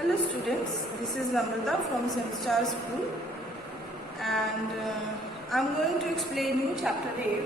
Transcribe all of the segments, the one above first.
Hello students, this is Namrata from Senstar School and I'm going to explain you chapter 8.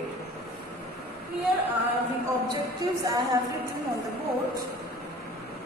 Here are the objectives I have written on the board.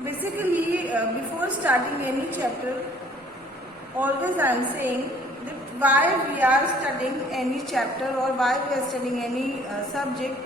Basically, before starting any chapter, always I am saying that why we are studying any chapter or why we are studying any subject,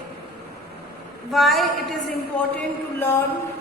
why it is important to learn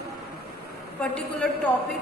particular topic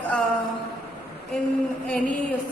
in any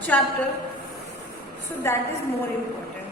chapter, so that is more important.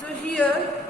So here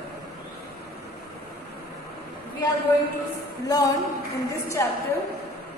we are going to learn in this chapter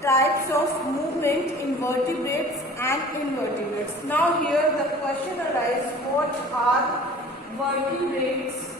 types of movement in vertebrates and invertebrates. Now here the question arises, what are vertebrates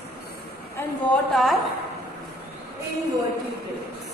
and what are invertebrates?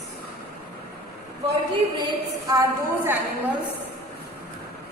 Vertebrates are those animals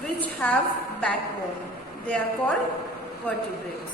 which have backbone. They are called vertebrates.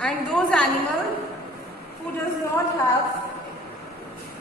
And those animals who does not have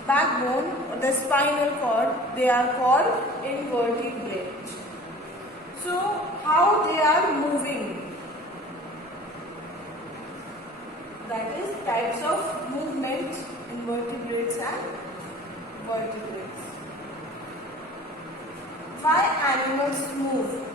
backbone or the spinal cord, they are called invertebrates. So how they are moving? That is types of movement in vertebrates and vertebrates. Why animals move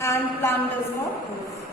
and plant does not move?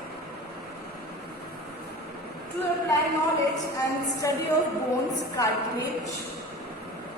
To apply knowledge and study of bones, cartilage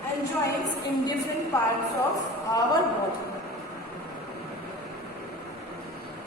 and joints in different parts of our body.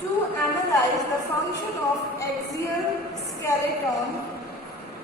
To analyze the function of axial skeleton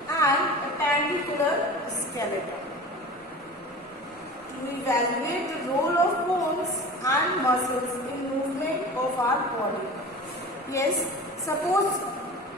and appendicular skeleton. To evaluate the role of bones and muscles in movement of our body. Yes, suppose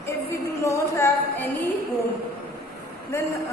if we do not have any bone, then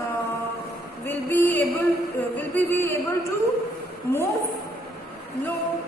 will we be able to move? No,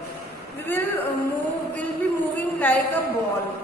we will be moving like a ball,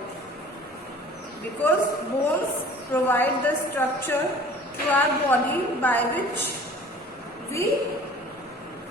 because bones provide the structure to our body by which we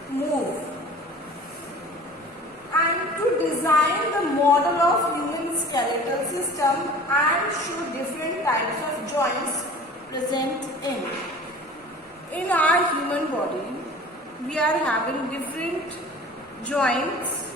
move. And to design the model of human skeletal system and show different types of joints present in our human body, we are having different joints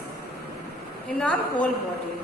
in our whole body,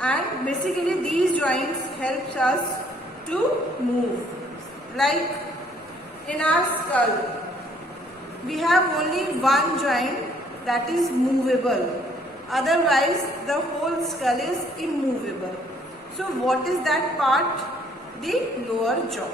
and basically these joints helps us to move. Like in our skull, we have only one joint that is movable, otherwise the whole skull is immovable. So what is that part? The lower jaw.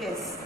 Yes.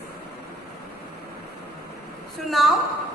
So now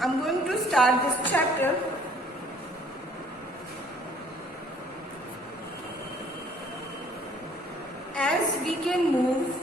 I am going to start this chapter. As we can move,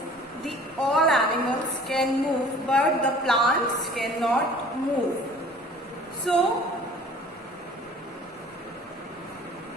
all animals can move, but the plants cannot move. So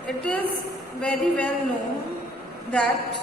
it is very well known that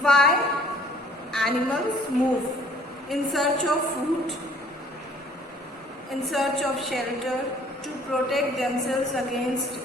why animals move: in search of food, in search of shelter, to protect themselves against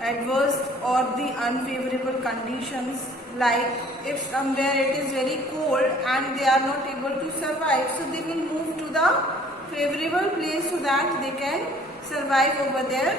adverse or the unfavorable conditions, like if somewhere it is very cold and they are not able to survive, so they will move to the favorable place so that they can survive over there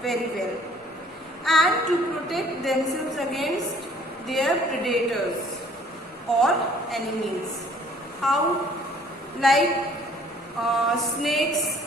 very well, and to protect themselves against their predators or enemies. How? Like snakes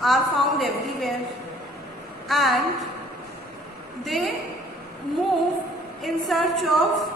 are found everywhere and they move in search of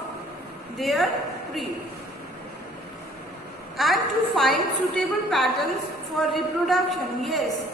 their prey, and to find suitable patterns for reproduction. Yes,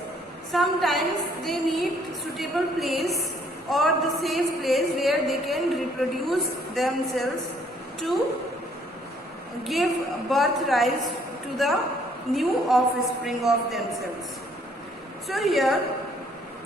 sometimes they need suitable place or the safe place where they can reproduce themselves to give birth rise to the new offspring of themselves. So here,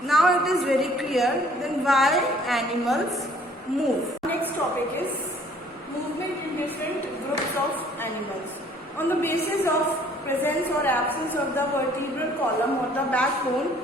now it is very clear then why animals move. Next topic is movement in different groups of animals. On the basis of presence or absence of the vertebral column or the backbone,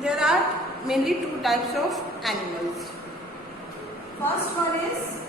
there are mainly two types of animals. First one is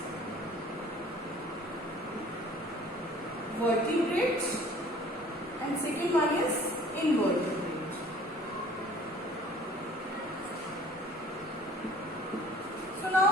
vertebrate and second one is invertebrate. So now,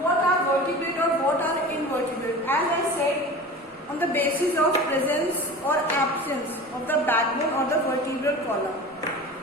what are vertebrate or what are invertebrate? As I said, on the basis of presence or absence of the backbone or the vertebral column,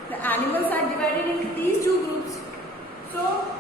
the animals are divided into these two groups. So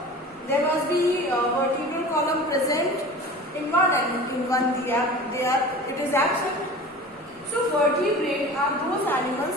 there must be a vertebral column present in one and in one it is absent. So vertebrate are those animals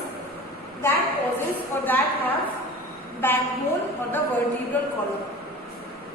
that possess or that have backbone or the vertebral column,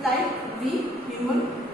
like we human,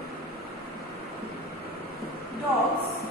dogs,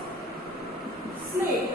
snake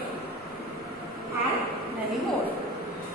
and many more.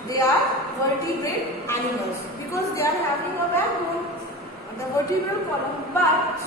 They are vertebrate animals because they are having a backbone on the vertebral column, but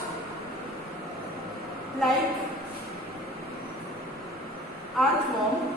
like earthworm,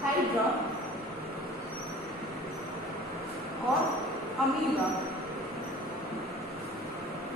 hydra or amoeba,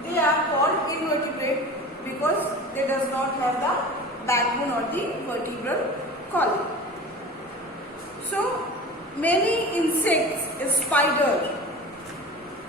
they are called invertebrate because they does not have the backbone or the vertebral column. So many insects, spider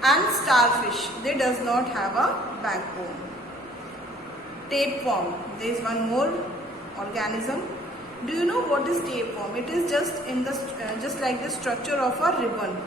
and starfish, they does not have a backbone. Tapeworm, there is one more organism. Do you know what is tapeworm? It is just like the structure of a ribbon.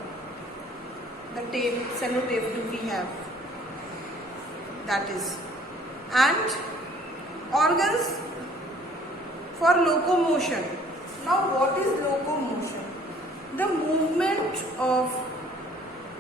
The tape, cellotape do we have? That is. And organs for locomotion. Now what is locomotion? The movement of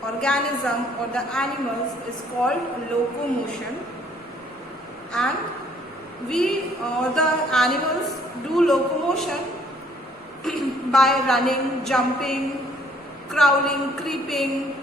organism or the animals is called locomotion, and the animals do locomotion by running, jumping, crawling, creeping.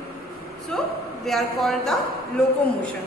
So they are called the locomotion.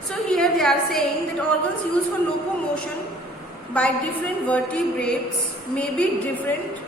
So here they are saying that organs used for locomotion by different vertebrates may be different,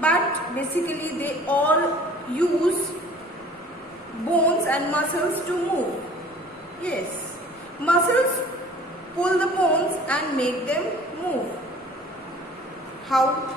but basically they all use bones and muscles to move. Yes, muscles pull the bones and make them move. How?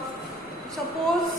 Suppose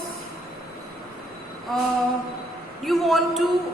you want to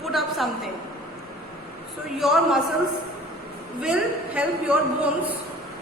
put up something, so your muscles will help your bones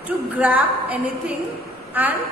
to grab anything, and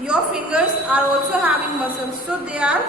your fingers are also having muscles, so they are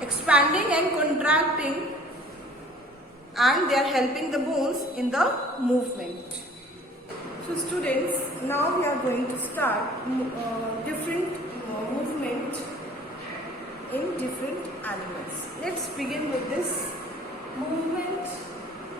expanding and contracting, and they are helping the bones in the movement. So students, now we are going to start different movement in different animals. Let's begin with this movement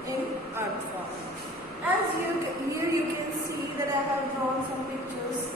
in earthworm. As here you can see that I have drawn some pictures.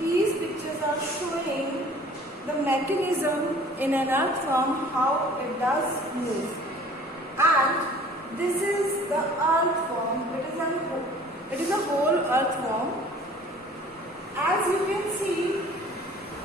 These pictures are showing the mechanism in an earthworm, how it does move. And this is the earthworm. It is a whole earthworm. As you can see,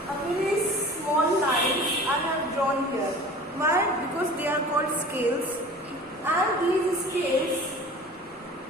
a very small lines I have drawn here. Why? Because they are called scales, and these scales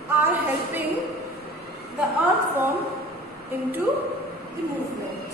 are helping the earthworm into the movement.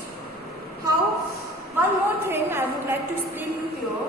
How? One more thing I would like to explain to you here.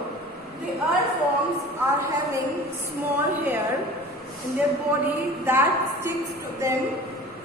The earthworms are having small hair in their body that sticks to them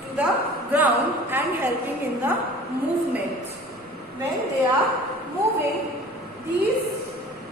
to the ground and helping in the movement. When they are moving, these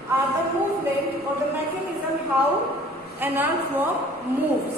are the movement or the mechanism how an earthworm moves.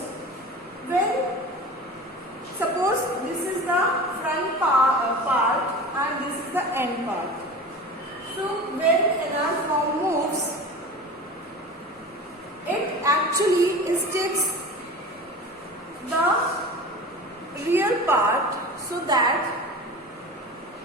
When suppose this is the front part and this is the end part. So when an earthworm moves, it actually sticks the real part so that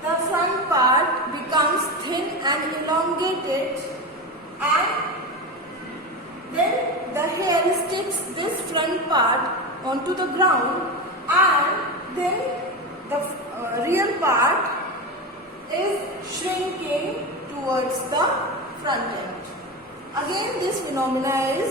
the front part becomes thin and elongated, and then the part onto the ground, and then the real part is shrinking towards the front end. Again, this phenomena is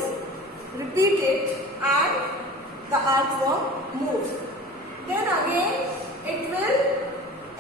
repeated and the earthworm moves. Then again it will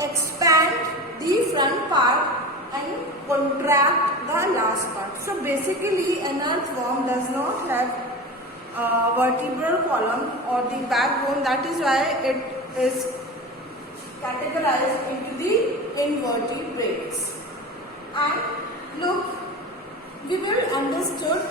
expand the front part and contract the last part. So basically an earthworm does not have a vertebral column or the backbone. That is why it is categorized into the invertebrates. And look, we will understood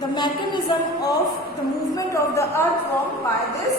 the mechanism of the movement of the earthworm by this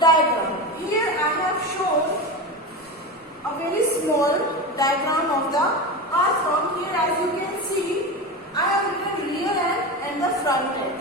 diagram. Here I have shown a very small diagram of the earthworm. Here, as you can see, I have written rear end and the front end.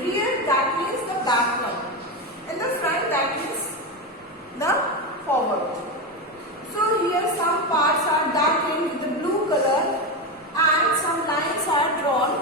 Rear, that means the back one, and the front, that means the forward. So here some parts are darkened with the blue color and some lines are drawn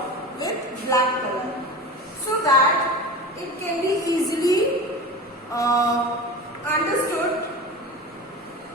with black color, so that it can be easily understood.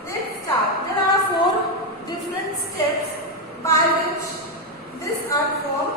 Let's start. There are 4 different steps by which this earthworm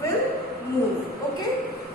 will move. Okay,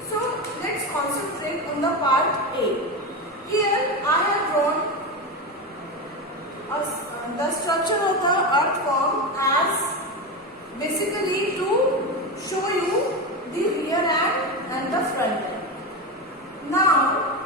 so let's concentrate on the part A. Here I have drawn the structure of the earthworm as basically to show you the rear end and the front end. Now,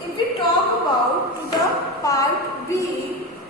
if we talk about to the part B,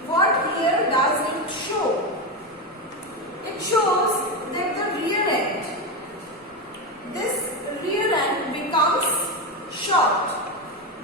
what here does it show? It shows that the rear end, this rear end becomes short.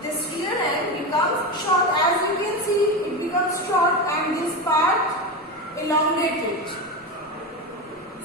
This rear end becomes short. As you can see, it becomes short and this part elongated.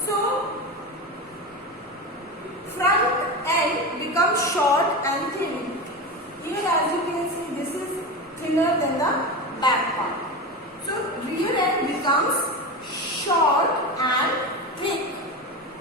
So, front end becomes short and thin. Here, as you can see, this is thinner than the back part. So, rear end becomes short and thick,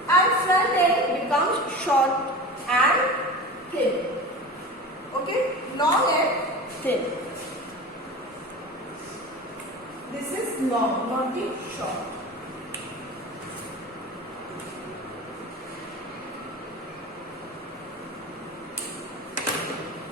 and front end becomes short and thin. Okay, long and thin. This is long, not the short.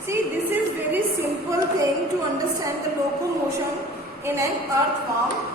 See, this is very simple thing to understand the locomotion in an earthworm.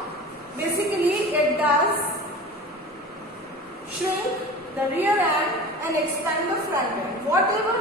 Basically, it does shrink the rear end and expand the front end. Whatever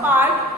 part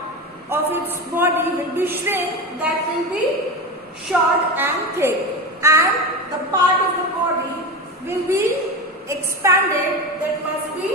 of its body will be shrink, that will be short and thick, and the part of the body will be expanded, that must be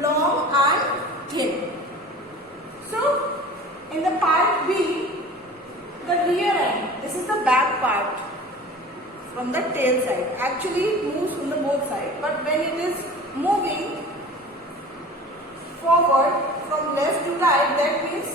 long and thin. So, in the part B, the rear end, this is the back part from the tail side. Actually, it moves from the both sides, but when it is moving forward from left to right, that means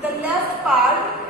the left part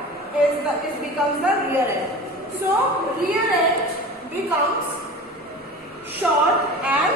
becomes the rear end. So, rear end becomes short and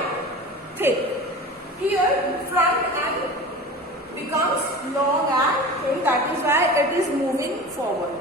thick. Here, front end becomes long and thin. That is why it is moving forward.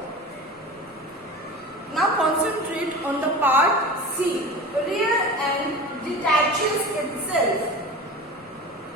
Now concentrate on the part C. The rear end detaches itself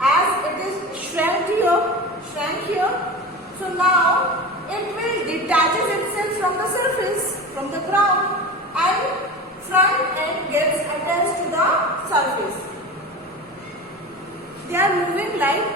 as it is shrank here. So now it will detaches itself from the surface, from the ground, and front end gets attached to the surface. They are moving like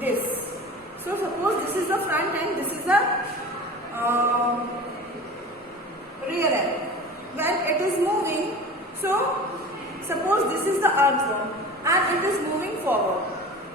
this. So suppose this is the front end, this is the rear end. When it is moving, so suppose this is the earthworm and it is moving forward.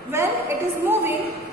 When it is moving,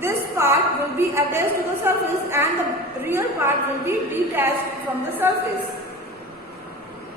this part will be attached to the surface and the rear part will be detached from the surface.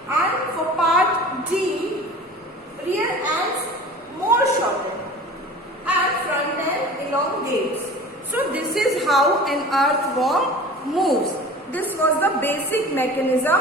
And for part D, rear ends more shortened and front end elongates. So this is how an earthworm moves. This was the basic mechanism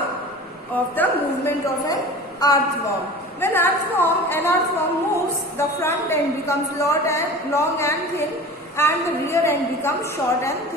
of the movement of an earthworm. When an earthworm moves, the front end becomes long and thin, and the rear end becomes short and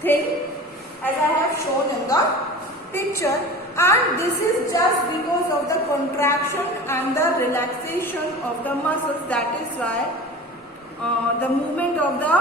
thin, as I have shown in the picture. And this is just because of the contraction and the relaxation of the muscles. That is why the movement of the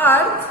earth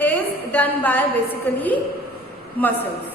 is done by basically muscles.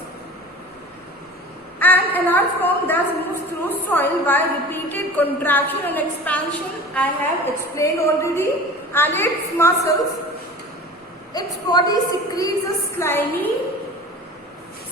And an earthworm thus moves through soil by repeated contraction and expansion. I have explained already. And its muscles, its body secretes a slimy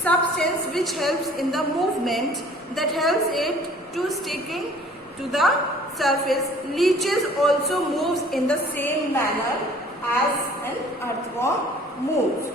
substance which helps in the movement, that helps it to sticking to the surface. Leeches also moves in the same manner as an earthworm moves.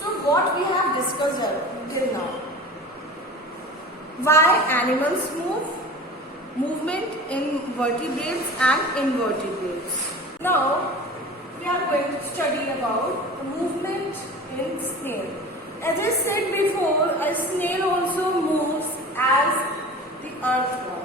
So what we have discussed till now: why animals move, movement in vertebrates and invertebrates. Now we are going to study about the movement in snail. As I said before, a snail also moves as the earthworm.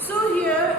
So here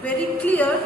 very clear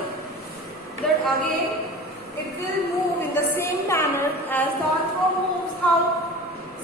that again it will move in the same manner as the earthworm moves. How?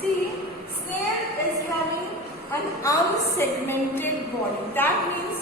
See, snail is having an unsegmented body. That means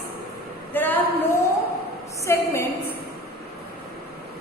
there are no segments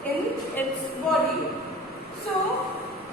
in its body. So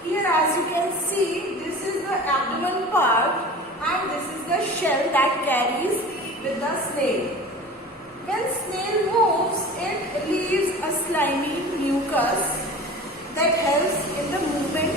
here, as you can see, this is the abdomen part and this is the shell that carries with the snail. When snail moves, it leaves a slimy mucus that helps in the movement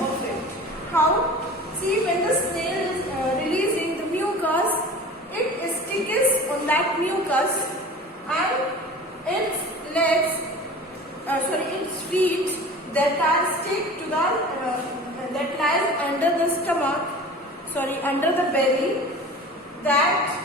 of it. How? See, when the snail is releasing the mucus, it sticks on that mucus and its legs, its feet that are stick to the that lies under the stomach, under the belly, that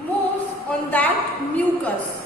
moves on that mucus.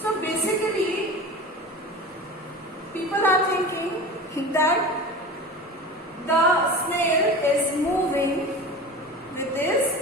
So basically, people are thinking that the snail is moving with this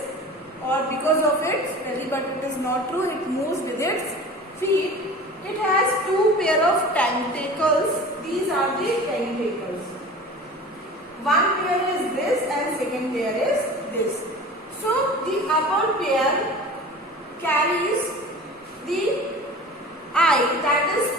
or because of its belly, but it is not true. It moves with its feet. It has two pair of tentacles. These are the tentacles. One pair is this and second pair is this. So the upper pair carries the eye that is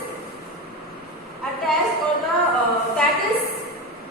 attached or that is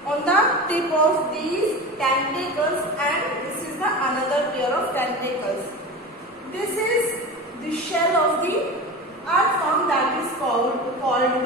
on the tip of these tentacles, and this is the another pair of tentacles. This is the shell of the earthworm that is called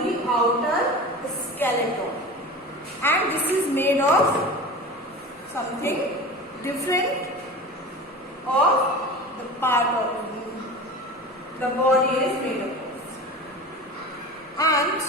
the outer skeleton, and this is made of something different of the part of the body is made of. And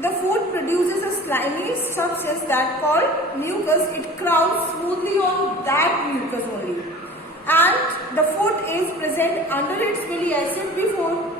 the food produces a slimy substance that called mucus. It crowds smoothly on that mucus only, and the foot is present under its belly. I said before,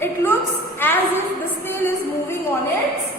it looks as if the snail is moving on its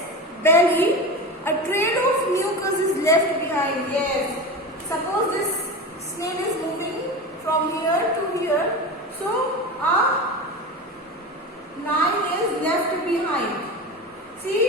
belly. A trail of mucus is left behind. Yes, suppose this snail is moving from here to here, so a line is left behind. See,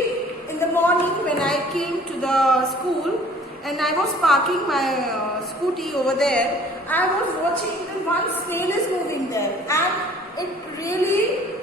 in the morning when I came to the school and I was parking my scooty over there, I was watching that one snail is moving there, and it really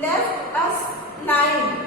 left a line,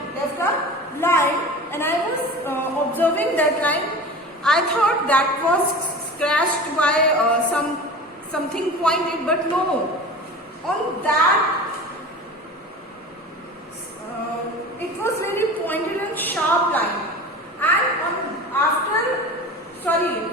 and I was observing that line. I thought that was scratched by something pointed, but no. On that, it was very pointed and sharp line. And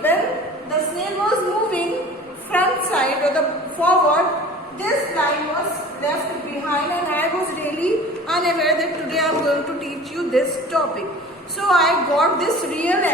when the snail was moving front side or the forward, this line was left behind, and I was really unaware that today I am going to teach you this topic. So I got this real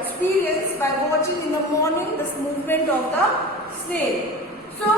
experience by watching in the morning this movement of the snail. So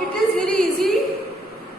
it is very easy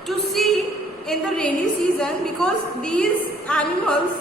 to see in the rainy season because these animals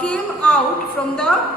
came out from the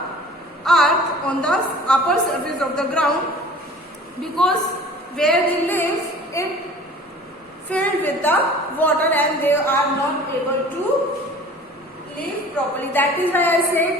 earth on the upper surface of the ground, because where they live, it filled with the water and they are not able to live properly. That is why I said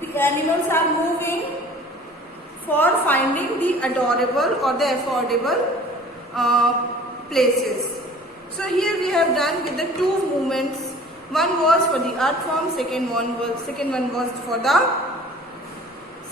the animals are moving for finding the adorable or the affordable places. So here we have done with the two movements. One was for the earthworm, second one was for the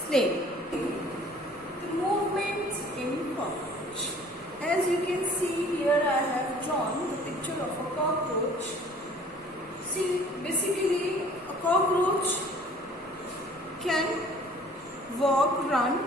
snake. The movements in cockroach. As you can see here, I have drawn the picture of a cockroach. See, basically a cockroach can walk, run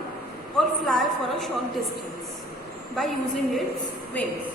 or fly for a short distance by using its wings.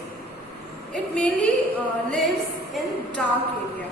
It mainly lives in dark area,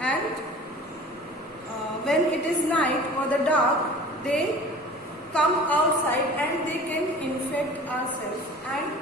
and when it is night or the dark, they come outside and they can infect ourselves, and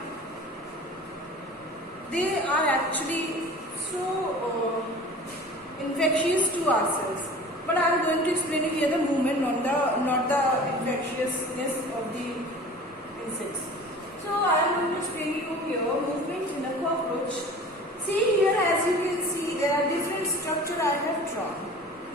they are actually so infectious to ourselves. But I am going to explain you here the movement, not the infectiousness of the insects. So I am going to explain you here movement in a cockroach. See here, as you can see, there are different structures I have drawn.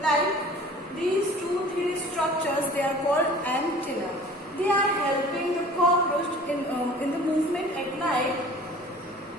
Like these 2-3 structures, they are called antenna. They are helping the cockroach in the movement at night,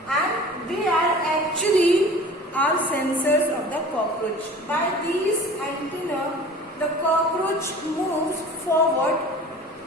and they are actually are sensors of the cockroach. By these antenna, the cockroach moves forward,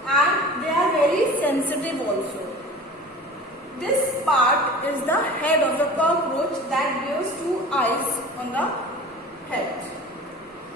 and they are very sensitive also. This part is the head of the cockroach that gives 2 eyes on the head.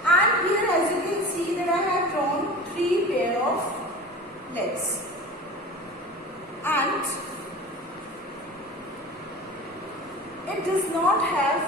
And here, as you can see, that I have drawn 3 pair of legs. And it does not have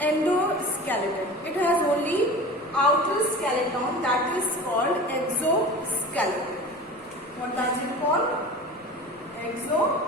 endoskeleton. It has only outer skeleton, that is called exoskeleton. What does it call? Exoskeleton.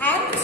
And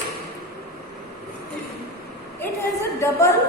it has a double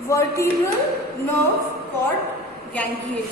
vertebral nerve called ganglion.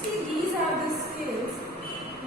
See, these are the scales.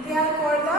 They are called the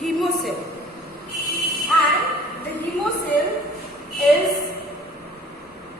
hemocele. And the hemocele is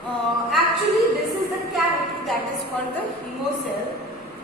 actually, this is the cavity that is called the hemocele,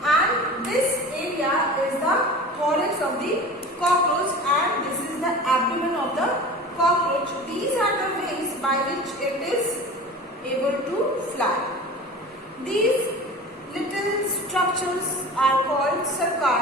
and this area is the thorax of the cockroach, and this is the abdomen of the cockroach. These are the wings by which it is able to fly. These little structures are called cerci,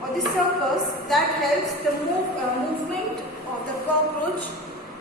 or the circus, that helps the movement of the cockroach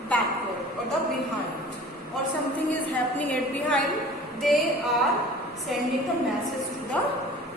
backward or the behind, or something is happening at behind, they are sending the message to the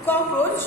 cockroach.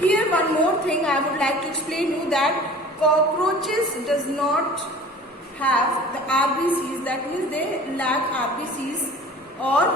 Here one more thing I would like to explain you, that cockroaches does not have the RBCs, that means they lack RBCs or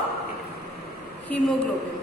hemoglobin.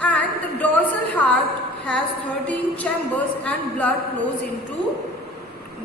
And the dorsal heart has 13 chambers and blood flows into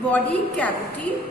body cavity,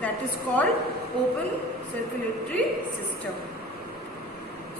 that is called open circulatory system.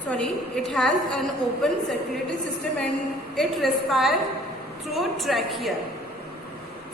It has an open circulatory system and it respires through trachea.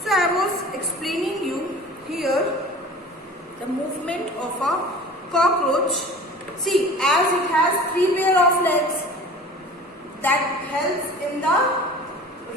So I was explaining you here the movement of a cockroach. See, as it has 3 pair of legs, that helps in the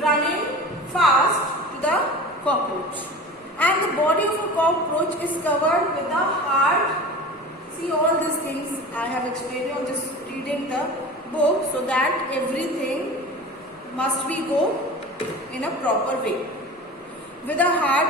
running fast to the cockroach. And the body of a cockroach is covered with a hard. See, all these things I have explained you. I'm just reading the book so that everything must be go in a proper way. With a hard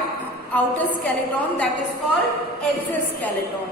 outer skeleton, that is called exoskeleton,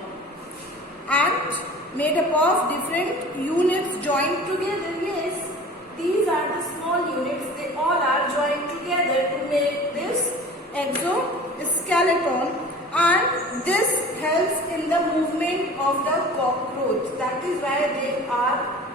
and made up of different units joined together. Yes, these are the small units. They all are joined together to make this exoskeleton, and this helps in the movement of the cockroach. That is why they are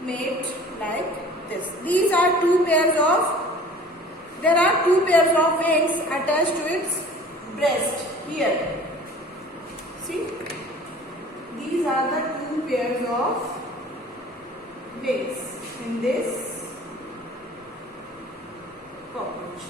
made like this. These are 2 pairs of, there are 2 pairs of wings attached to its breast here. See, these are the 2 pairs of wings in this cockroach.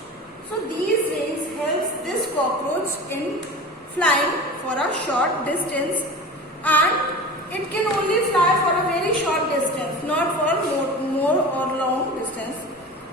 So these wings helps this cockroach in flying for a short distance, and it can only fly for a very short distance, not for more or long distance.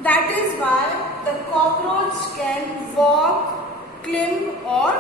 That is why the cockroach can walk, climb or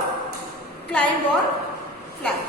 fly.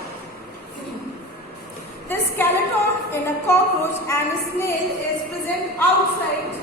The skeleton in a cockroach and a snail is present outside.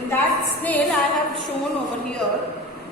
In that snail I have shown over here,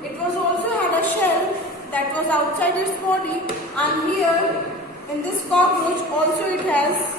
it was also had a shell that was outside its body, and here in this cockroach also it has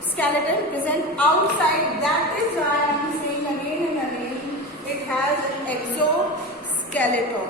skeleton present outside. That is why I am saying again and again, it has an exoskeleton.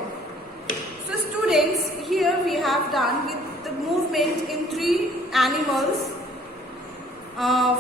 So students, here we have done with the movement in 3 animals.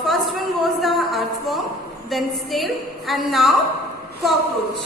First one was the earthworm, then snail, and now cockroach.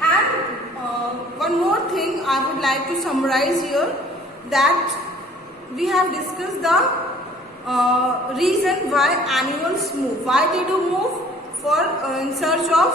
And one more thing I would like to summarize here, that we have discussed the reason why animals move. Why they do move? For in search of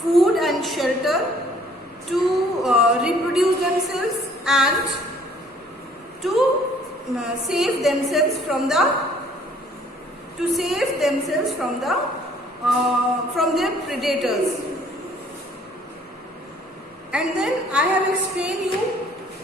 food and shelter, to reproduce themselves, and to save themselves from their predators. And then I have explained you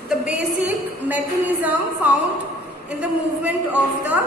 the basic mechanism found in the movement of the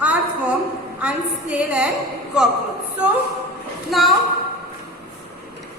earthworm and snail and cockroach. So now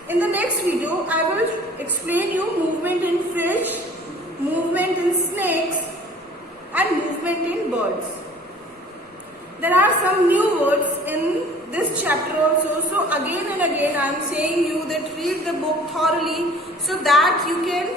in the next video I will explain you movement in fish, movement in snakes and movement in birds. There are some new words in this chapter also, so again and again I am saying you that read the book thoroughly so that you can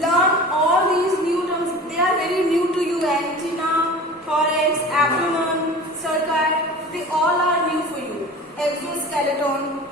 learn all these new terms. They are very new to you. Antenna, thorax, abdomen, circuit, they all are new for you. Exoskeleton.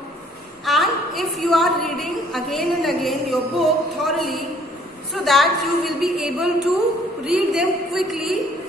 And if you are reading again and again your book thoroughly, so that you will be able to read them quickly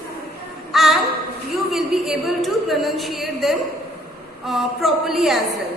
and you will be able to pronunciate them properly as well.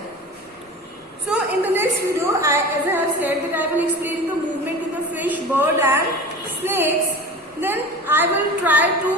So in the next video, as I have said, that I will explain the movement in the fish, bird and snakes. Then I will try to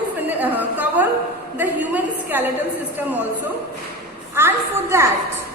cover the human skeletal system also. And for that,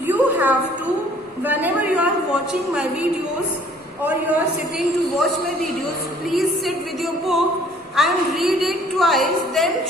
you have to, whenever you are watching my videos or you are sitting to watch my videos, please sit with your book and read it twice, then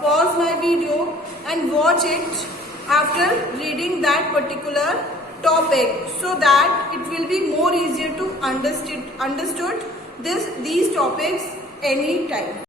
pause my video and watch it after reading that particular topic, so that it will be more easier to understood these topics anytime.